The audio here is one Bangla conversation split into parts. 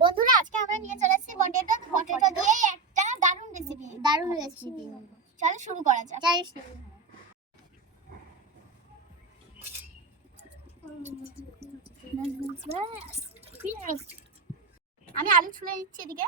বন্ধুরা আজকে আমরা নিয়ে চলে এসেছি পটেটো দিয়ে একটা দারুণ রেসিপি। চলো শুরু করা যাক। আমি আলু ছুলে নিচ্ছি এদিকে,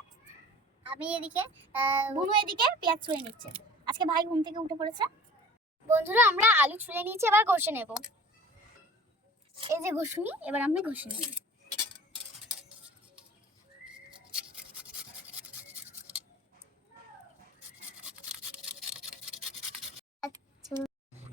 আমি এদিকে বুনু এদিকে পেঁয়াজ ছুলে নিচ্ছে। আজকে ভাই ঘুম থেকে উঠে পড়েছে। বন্ধুরা আমরা আলু ছুলে নিয়েছি, এবার ঘষে নেব। এই যে ঘষুনি, এবার আমি ঘষে নেব।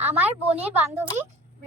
আমার বোনের বান্ধবী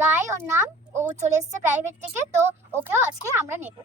রায় ওর নাম, ও চলে এসেছে প্রাইভেট থেকে, তো ওকেও আজকে আমরা নেব।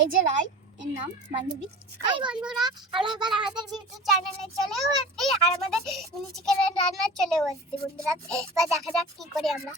এই যে রায় এর নাম বান্ধবী। হাই বন্ধুরা, আমরা এবার আমাদের ইউটিউব চ্যানেলে চলেও আসছি আর আমাদের মিনি চিকেনের রান্না চলেও আসছি। বন্ধুরা এবার দেখা যাক কি করি আমরা।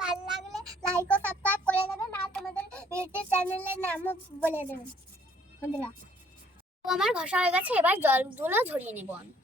ভালো লাগলে লাইক ও সাবস্ক্রাইব করে দেবেন আর তোমাদের ইউটিউব চ্যানেলের নামও বলে দেবেন বন্ধুরা। তো আমার ঘষা হয়ে গেছে, এবার জলগুলো ঝরিয়ে নেব আমি।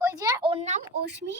ওই যে ওর নাম অশ্মি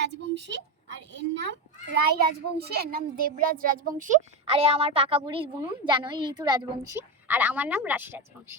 রাজবংশী, আর এর নাম রায় রাজবংশী, এর নাম দেবরাজ রাজবংশী, আর এ আমার পাকা বুড়ির বুনু জানোই ঋতু রাজবংশী, আর আমার নাম রাশি রাজবংশী।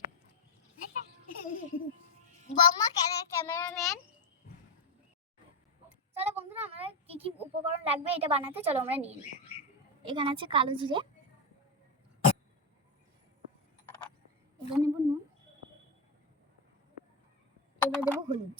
বম্মা ক্যামেরাম্যান। চলো বন্ধুরা আমরা কি কি উপকরণ লাগবে এটা বানাতে, চলো আমরা নিয়ে নিই। এখানে আছে কালো জিরে, এখানে নেব নুন, এবার দেবো হলুদ,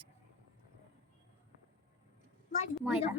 ময়দা,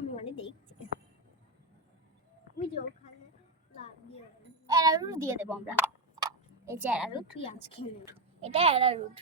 অ্যারারুট দিয়ে দেবো আমরা। এই যে অ্যারারুট, এটা অ্যারারুট।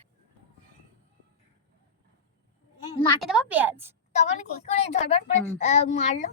মাকে দেবো পেঁয়াজ, তখন কি করে ঝরঝর করে মারলো।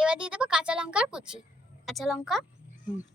এবার দিয়ে দেবো কাঁচা লঙ্কার কুচি, কাঁচা লঙ্কা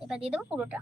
এবার দিয়ে দেবো পুরোটা।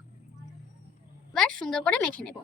এবার সুন্দর করে মেখে নেব।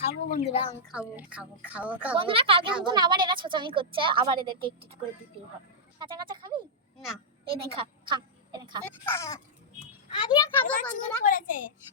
খাবো বন্ধুরা, আমি খাবো বন্ধুরা। কালকে মতন আবার এরা ছোচামি করছে, আবার এদেরকে একটু করে দিতেই হবে। কাঁচা কাঁচা খাবি না? এই নে খা, এনে খা। আমিও খাবো বন্ধুরা।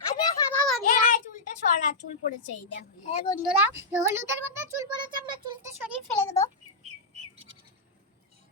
আমিও খাবো বন্ধুরা। এই চুলটা সরা, চুল পড়েছে এই দেখো। হ্যাঁ বন্ধুরা, হলুদের মধ্যে চুল পড়েছে, আমরা চুলটা সরিয়ে ফেলে দেব।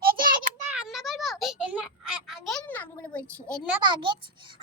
এই যে একটা আমরা বলবো এর না, আগের নামগুলো বলছি। এর নাম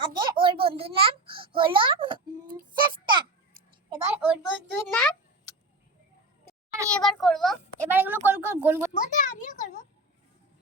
আগে ওর বন্ধুর নাম হলো সেফটা। এবার ওর বন্ধুর নাম আমি এবার করব। এবার এগুলো গোল বন্ধুরা আমিও করব।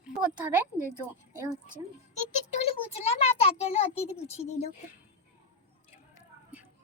করতে হবে যেহেতু এ হচ্ছে একটুখানি বুঝলাম না, তার জন্য অতিথি বুঝিয়ে দিল।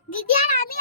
দিদি আর আমি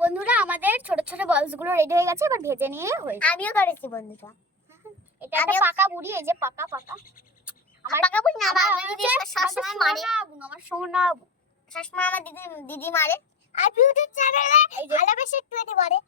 বন্ধুরা আমাদের ছোট ছোট বলস গুলো রেডি হয়ে গেছে, এবার ভেজে নিয়ে হয়েছে। আমিও করেছি বন্ধুরা। এটা একটা পাকা বুড়ি, এই যে পাকা আমার পাকা বুড়ি না, আমার শাশুড়ি মারে, আমার সোনা শাশুড়ি আমার দিদি মারে। আর বিউটি চ্যানেলে ভালোবেসে একটু এটি মারে।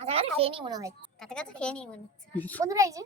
আচ্ছা খেয়ে নি মনে হয়, কাছে খেয়ে নি মনে হচ্ছে। বন্ধুরা এই যে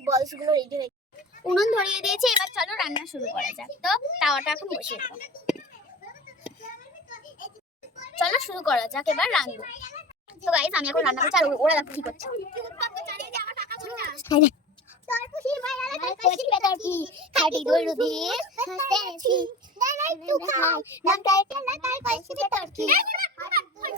বলস গুলো রেডি হয়ে উনুন ধরিয়ে দিয়েছি, এবার চলো রান্না শুরু করা যাক। তো তাওয়াটা এখন বসিয়ে দেবো, চলো শুরু করা যাক এবার রান্না। তো গাইস আমি এখন রান্না করছি, আর ওরা দেখো কি করছে।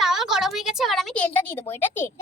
তাওয়া গরম হয়ে গেছে, এবার আমি তেলটা দিয়ে দেবো। এটা তেল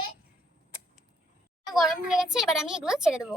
গরম হয়ে গেছে, এবার আমি এগুলো ছেড়ে দেবো।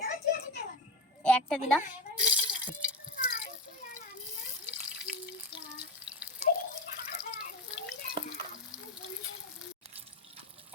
একটা দিলাম,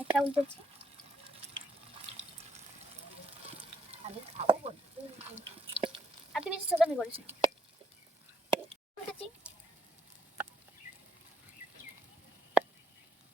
একটা উল্টেছি। আমি খাবো বলতে আর তুমি ছোট আমি করেছি উল্টেছি।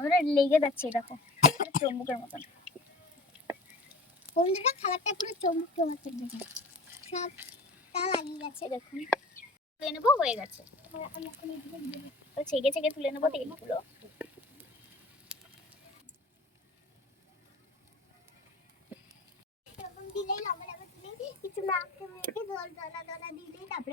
ওরা লেগে যাচ্ছে, দেখো চুম্বকের মতন। বন্ধুরা খাবারটা পুরো চুম্বকের মতন সব তা লাগিয়ে গেছে, দেখুন। তুলে নেবো, হয়ে গেছে। তো ছেঁকে তুলে নেবো তেলগুলো।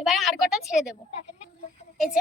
এবার আর কটা ছেড়ে দেবো। এই যে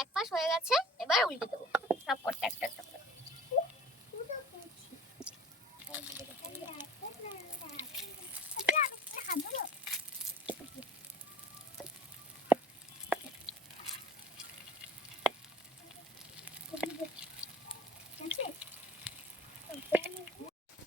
এক পাশ হয়ে গেছে, এবার উল্টে দেবো সব করতে একটা একটা করে।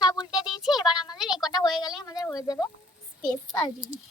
সব উল্টে দিয়েছি, এবার আমাদের এই কটা হয়ে গেলে আমাদের হয়ে যাবে স্পেশাল জিনিস।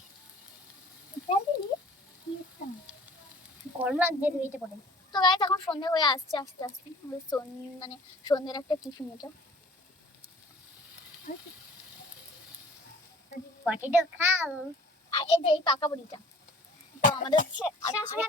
গরম লাগছে এইটা করে। তো গাইস এখন সন্ধ্যে হয়ে আসছে আস্তে আস্তে, মানে সন্ধ্যের একটা টিফিন এটা। পটেটো খাও। আর এই যে এই পাকা বুড়িটা, তো আমাদের হচ্ছে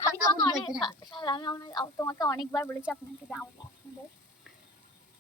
আমি তোমাকে অনেকবার বলেছি আপনাকে দাও আপনাদের।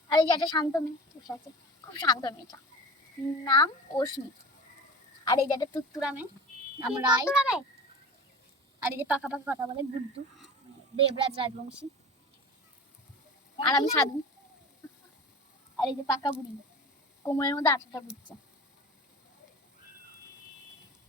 আর এই যে একটা শান্ত মেয়ে বসে আছে, খুব শান্ত মেয়েটা, নাম অস্মি। আর এই যে একটা তুত্তুরা মেয়ে, নাম রাই। আর এই যে পাকা পাকা কথা বলে গুড্ডু, দেবরাজ রাজবংশী। আর আমি সাধু। আর এই যে পাকা বুড়ি, কোমরের মধ্যে 8টা বুঝছে।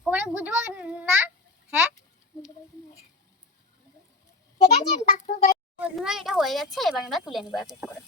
কোমরে বুঝবো না? হ্যাঁ ঠিক আছে। বন্ধুরা এটা হয়ে গেছে, এবার আমরা তুলে নিব এক এক করে।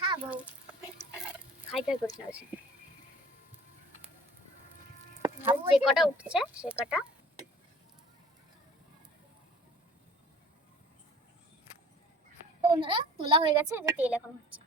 খাবো খাই খাই করছে না, যে কটা উঠছে সে কটা। বন্ধুরা তোলা হয়ে গেছে, যে তেল এখন হচ্ছে।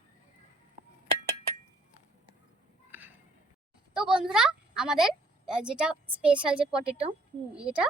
তো বন্ধুরা আমাদের যেটা স্পেশাল যে পটেটো এটা,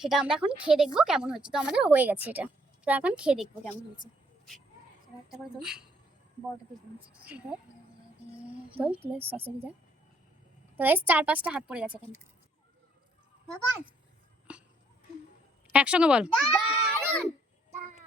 সেটা আমরা এখন খেয়ে দেখবো কেমন হচ্ছে। তো আমাদের হয়ে গেছে এটা, তো এখন খেয়ে দেখবো কেমন হচ্ছে। একটা করে তো বড়টা তো 4-5টা হাত পড়ে গেছে এখানে। একসঙ্গে বল,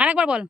আরেকবার বল।